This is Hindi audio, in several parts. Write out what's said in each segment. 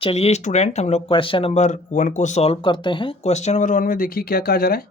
चलिए स्टूडेंट, हम लोग क्वेश्चन नंबर 1 को सॉल्व करते हैं। क्वेश्चन नंबर 1 में देखिए क्या कहा जा रहा है।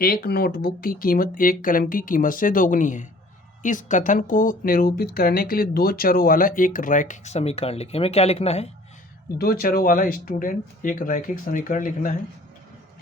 एक नोटबुक की कीमत एक कलम की कीमत से दोगुनी है। इस कथन को निरूपित करने के लिए दो चरों वाला एक रैखिक समीकरण लिखें। हमें क्या लिखना है? दो चरों वाला स्टूडेंट एक रैखिक समीकरण लिखना है।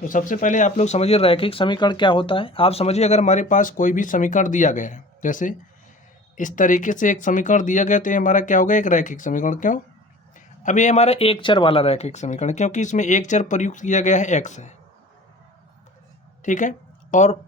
तो सबसे पहले आप लोग समझिए रैखिक समीकरण क्या होता है। आप समझिए, अगर हमारे पास कोई भी समीकरण दिया गया है, जैसे इस तरीके से एक समीकरण दिया गया, तो ये हमारा क्या होगा? एक रैखिक समीकरण। क्यों? अब ये हमारा एक चर वाला रैखिक समीकरण, क्योंकि इसमें एक चर प्रयुक्त किया गया है, एक्स है, ठीक है। और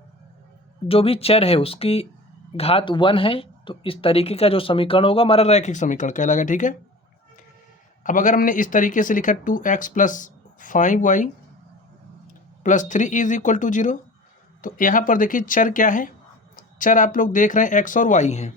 जो भी चर है उसकी घात 1 है, तो इस तरीके का जो समीकरण होगा हमारा रैखिक समीकरण कहलाएगा, ठीक है। अब अगर हमने इस तरीके से लिखा 2x + 5y + 3 = 0, तो यहाँ पर देखिए चर क्या है। चर आप लोग देख रहे हैं x और y हैं।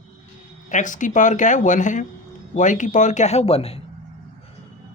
x की पावर क्या है? 1 है। y की पावर क्या है? 1 है।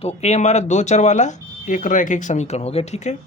तो ये हमारा दो चर वाला एक रैखिक समीकरण हो गया, ठीक है।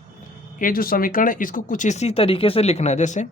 ये जो समीकरण है इसको कुछ इसी तरीके से लिखना है। जैसे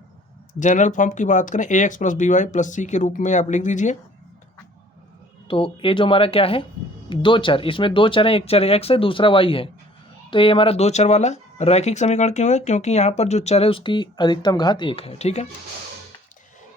जनरल फॉर्म की बात करें, ax + by + c के रूप में आप लिख दीजिए। तो ये जो हमारा क्या है? दो चर, इसमें दो चर हैं, एक चर x है, दूसरा y है। तो ये हमारा दो चर वाला रैखिक समीकरण क्यों है? क्योंकि यहाँ पर जो चर है उसकी अधिकतम घात 1 है, ठीक है।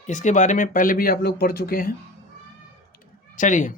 इसके बारे में पहले भी आप लोग पढ़ चुके हैं। चलिए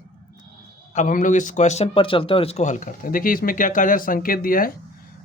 अब हम लोग इस क्वेश्चन पर चलते हैं और इसको हल करते हैं। देखिए इसमें क्या कहा जा रहा है, संकेत दिया है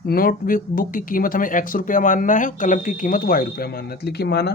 नोटबुक की कीमत हमें x रुपया मानना है और कलम की कीमत y रुपया मानना है। तो लिखिए, माना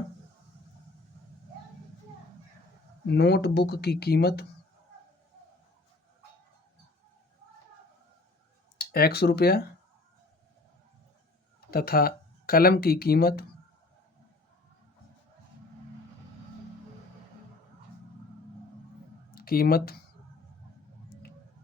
नोटबुक की कीमत x रुपया तथा कलम की कीमत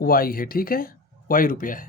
y है, ठीक है, y रुपया है।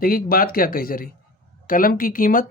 देखिए बात क्या कही जा रही, कलम की कीमत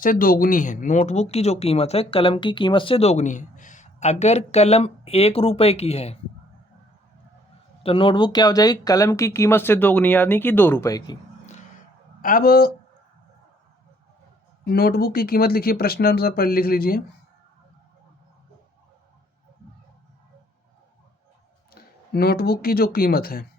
से दोगुनी है। नोटबुक की जो कीमत है कलम की कीमत से दोगुनी है। अगर कलम 1 रुपये की है तो नोटबुक क्या हो जाएगी? कलम की कीमत से दोगुनी, यानी कि 2 रुपये की। अब नोटबुक की कीमत लिखिए, प्रश्न अनुसार पर लिख लीजिए। नोटबुक की जो कीमत है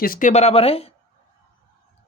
किसके बराबर है?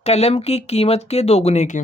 कलम की कीमत के दोगुने के।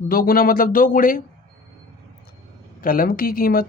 दोगुना मतलब दो गुणे कलम की कीमत,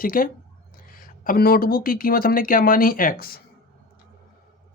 ठीक है। अब नोटबुक की कीमत हमने क्या मानी? x,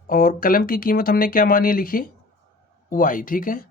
और कलम की कीमत हमने क्या मानी है? लिखिए y, ठीक है। तो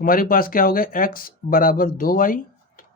हमारे पास क्या हो गया? x = 2y,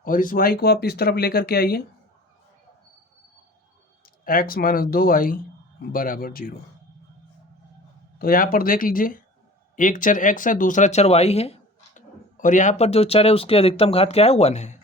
और इस y को आप इस तरफ लेकर के आइए, x - 2y = 0। तो यहाँ पर देख लीजिए, एक चर x है, दूसरा चर y है, और यहाँ पर जो चर है उसकी अधिकतम घात क्या है? 1 है।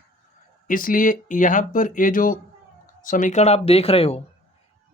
इसलिए यहाँ पर ये जो समीकरण आप देख रहे हो,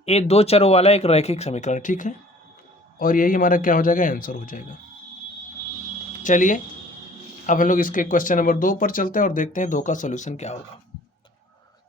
ये दो चरों वाला एक रैखिक समीकरण, ठीक है। और यही हमारा क्या हो जाएगा? आंसर हो जाएगा। चलिए अब हम लोग इसके क्वेश्चन नंबर 2 पर चलते हैं और देखते हैं 2 का सोल्यूशन क्या होगा।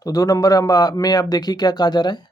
तो 2 नंबर में आप देखिए क्या कहा जा रहा है।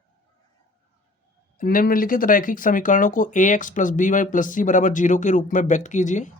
निम्नलिखित रैखिक समीकरणों को ax + by + c = 0 के रूप में व्यक्त कीजिए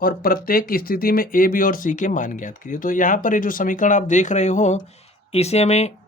और प्रत्येक स्थिति में a, b और c के मान ज्ञात कीजिए। तो यहाँ पर ये जो समीकरण आप देख रहे हो इसे हमें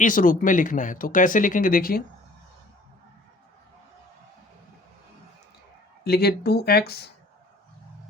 इस रूप में लिखना है। तो कैसे लिखेंगे? देखिए, लिखिए 2x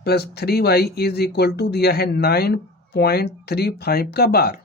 + 3y = दिया है 9.35 का बार,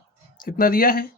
इतना दिया है,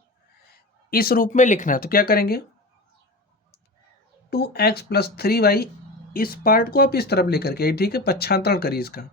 इस रूप में लिखना है। तो क्या करेंगे? 2x + 3y, इस पार्ट को आप इस तरफ लेकर के, ठीक है, पक्षांतरण करिए, इसका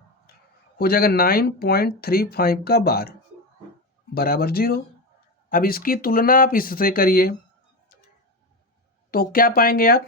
हो जाएगा 9.35 का बार बराबर 0। अब इसकी तुलना आप इससे करिए तो क्या पाएंगे आप?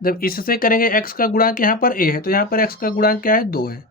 जब इससे करेंगे, x का गुणांक यहाँ पर a है, तो यहाँ पर x का गुणांक क्या है? 2 है।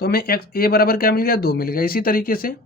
तो हमें x a बराबर क्या मिल गया? 2 मिल गया। इसी तरीके से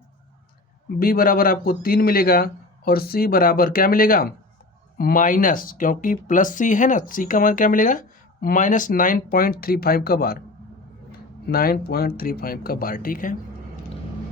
b बराबर आपको 3 मिलेगा, और c बराबर क्या मिलेगा? माइनस, क्योंकि प्लस c है ना, c का मान क्या मिलेगा? -9.35 का बार, 9.35 का बार, ठीक है।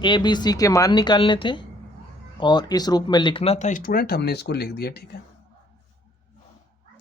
a b c के मान निकालने थे और इस रूप में लिखना था स्टूडेंट, हमने इसको लिख दिया, ठीक है।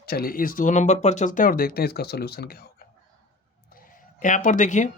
चलिए इस 2 नंबर पर चलते हैं और देखते हैं इसका सोल्यूशन क्या होगा। यहाँ पर देखिए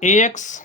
ax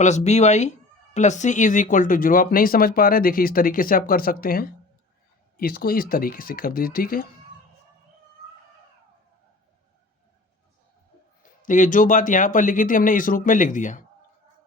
plus B Y plus C is equal to 0। आप नहीं समझ पा रहे हैं, देखिए इस तरीके से आप कर सकते हैं, इसको इस तरीके से कर दीजिए, ठीक है। देखिए जो बात यहाँ पर लिखी थी हमने इस रूप में लिख दिया।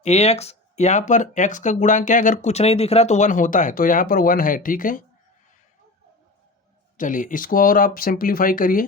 ए एक्स, यहाँ पर एक्स का गुणांक क्या है, अगर कुछ नहीं दिख रहा तो 1 होता है, तो यहाँ पर 1 है, ठीक है। चलिए इसको और आप सिंप्लीफाई करिए,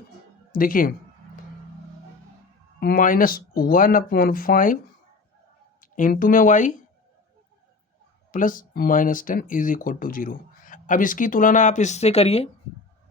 देखिए -1/5 इंटू में Y plus -10 is equal to 0। अब इसकी तुलना आप इससे करिए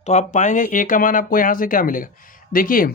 तो आप पाएंगे ए का मान आपको यहाँ से क्या मिलेगा। देखिए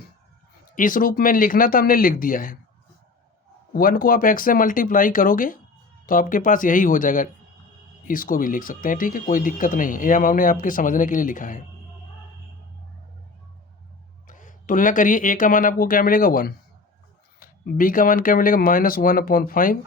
इस रूप में लिखना तो हमने लिख दिया है, 1 को आप x से मल्टीप्लाई करोगे तो आपके पास यही हो जाएगा। इसको भी लिख सकते हैं, ठीक है, कोई दिक्कत नहीं है, ये हमने आपके समझने के लिए लिखा है। तुलना करिए, ए का मान आपको क्या मिलेगा 1, बी का मान क्या मिलेगा -1/5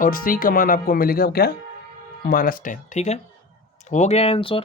और सी का मान आपको मिलेगा क्या -10, ठीक है। हो गया आंसर,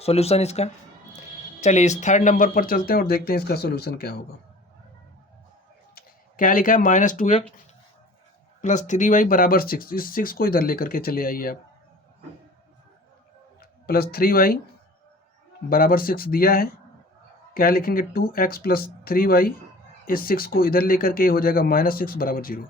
सॉल्यूशन इसका। चलिए इस थर्ड नंबर पर चलते हैं और देखते हैं इसका सॉल्यूशन क्या होगा। क्या लिखा है, -2x प्लस 3y बराबर 6। इस 6 को इधर लेकर के चले आइए आप, प्लस 3y बराबर 6 दिया है, क्या लिखेंगे 2x प्लस 3y, इस 6 को इधर लेकर के हो जाएगा -6 बराबर 0।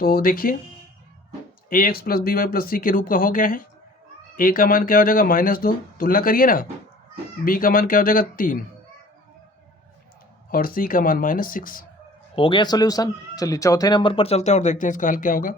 तो देखिए ax plus B Y plus C के रूप का हो गया है। a का मान क्या हो जाएगा -2, तुलना करिए ना, b का मान क्या हो जाएगा 3 और c का मान -6। हो गया सॉल्यूशन। चलिए चौथे नंबर पर चलते हैं और देखते हैं इसका हल क्या होगा।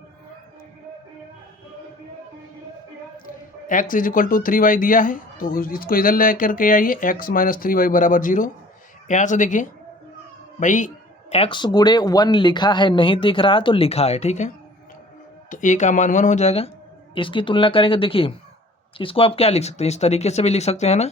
x is equal to 3y दिया है, तो इसको इधर ले करके आइए, x माइनस 3y बराबर 0। यहाँ से देखिए भाई x गुणे 1 लिखा है, नहीं दिख रहा तो लिखा है, ठीक है, तो a का मान 1 हो जाएगा। इसकी तुलना करेंगे, देखिए इसको आप क्या लिख सकते हैं, इस तरीके से भी लिख सकते हैं ना,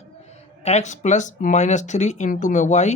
x प्लस -3 इंटू में y।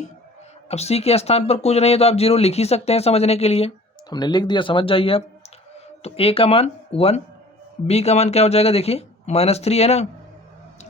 अब c के स्थान पर कुछ नहीं है तो आप 0 लिख ही सकते हैं समझने के लिए, तो हमने लिख दिया, समझ जाइए आप। तो a का मान 1, b का मान क्या हो जाएगा, देखिए -3 है ना,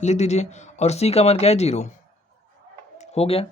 लिख दीजिए, और c का मान क्या है 0। हो गया।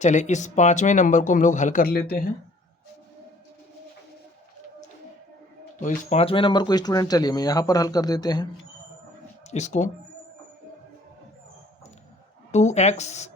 चलिए इस 5वें नंबर को हम लोग हल कर लेते हैं। तो इस 5वें नंबर को स्टूडेंट, चलिए मैं यहाँ पर हल कर देते हैं इसको। 2x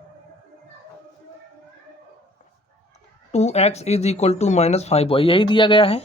is equal to -5y, यही दिया गया है।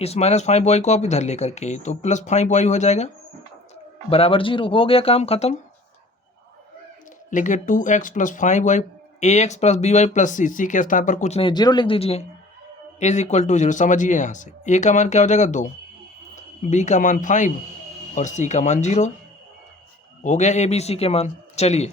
इस -5y को आप इधर लेकर के, तो प्लस 5y हो जाएगा बराबर 0। हो गया, काम खत्म। लिखिए 2x plus 5y, ax plus by plus c के स्थान पर कुछ नहीं, 0 लिख दीजिए, इज इक्वल टू 0। समझिए यहाँ से a का मान क्या हो जाएगा 2, b का मान 5 और c का मान 0। हो गया a b c के मान। चलिए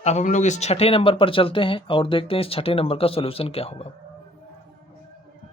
अब हम लोग इस छठे नंबर पर चलते हैं और देखते हैं इस छठे नंबर का सॉल्यूशन क्या होगा।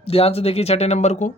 ध्यान से देखिए छठे नंबर को,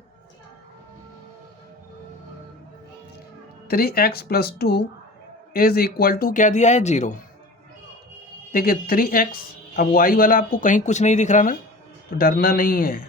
3x plus 2 is equal to क्या दिया है 0। देखिए 3x, अब y वाला आपको कहीं कुछ नहीं दिख रहा ना, तो डरना नहीं है,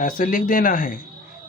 ऐसे लिख देना है,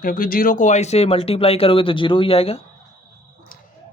क्योंकि 0 को y से मल्टीप्लाई करोगे तो 0 ही आएगा।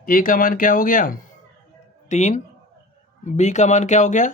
a का मान क्या हो गया 3, b का मान क्या हो गया,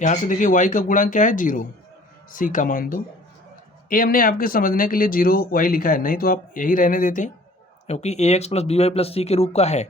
यहाँ से देखिए y का गुणांक क्या है 0, c का मान 2। ए हमने आपके समझने के लिए 0y लिखा है, नहीं तो आप यही रहने देते, क्योंकि ax plus B Y plus C के रूप का है,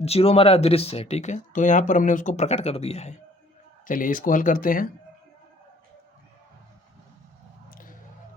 0 हमारा अदृश्य है, ठीक है, तो यहाँ पर हमने उसको प्रकट कर दिया है। चलिए इसको हल करते हैं।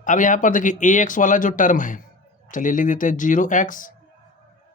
अब यहाँ पर देखिए ax वाला जो टर्म है, चलिए लिख देते हैं 0x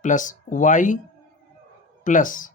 plus Y plus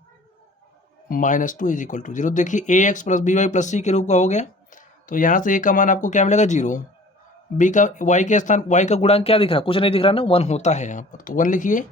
-2 is equal to 0। देखिए ax plus B Y plus C के रूप का हो गया, तो यहाँ से a का मान आपको क्या मिलेगा 0, b का y के स्थान, y का गुणांक क्या दिख रहा है, कुछ नहीं दिख रहा ना, 1 होता है यहाँ पर, तो 1 लिखिए,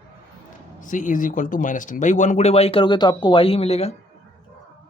c इज इक्वल टू -10। भाई 1 गुणे y करोगे तो आपको y ही मिलेगा।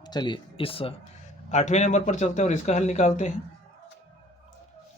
चलिए इस 8वें नंबर पर चलते हैं और इसका हल निकालते हैं।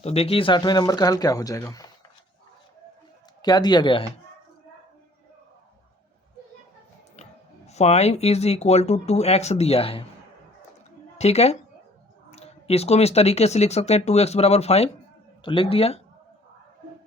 तो देखिए इस 8वें नंबर का हल क्या हो जाएगा, क्या दिया गया है, 5 इज इक्वल टू 2x दिया है, ठीक है। इसको हम इस तरीके से लिख सकते हैं, 2x बराबर 5, तो लिख दिया,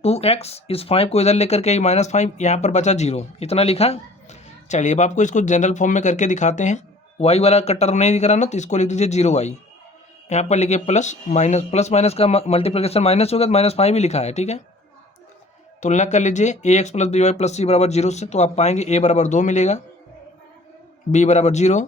2x इस 5 को इधर लेकर के -5, यहाँ पर बचा 0, इतना लिखा। चलिए अब आपको इसको जनरल फॉर्म में करके दिखाते हैं। y वाला का टर्म नहीं दिख रहा ना, तो इसको लिख दीजिए 0y, यहाँ पर लिखिए प्लस माइनस का मल्टीप्लिकेशन माइनस होगा तो -5 भी लिखा है, ठीक है। तुलना कर लीजिए A X plus B Y plus C बराबर 0 से, तो आप पाएंगे ए बराबर 2 मिलेगा, बी बराबर 0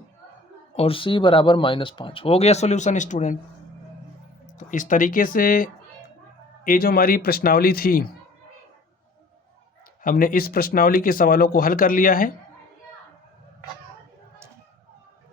और सी बराबर -5। हो गया सॉल्यूशन स्टूडेंट। तो इस तरीके से ये जो हमारी प्रश्नावली थी, हमने इस प्रश्नावली के सवालों को हल कर लिया है।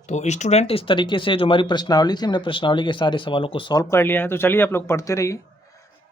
तो स्टूडेंट इस तरीके से जो हमारी प्रश्नावली थी, हमने प्रश्नावली के सारे सवालों को सॉल्व कर लिया है। तो चलिए आप लोग पढ़ते रहिए।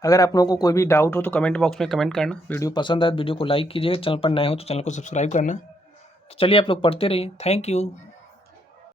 अगर आप लोगों को कोई भी डाउट हो तो कमेंट बॉक्स में कमेंट करना। वीडियो पसंद आए तो वीडियो को लाइक कीजिएगा, चैनल पर नए हो तो चैनल को सब्सक्राइब करना। तो चलिए आप लोग पढ़ते रहिए। Thank you.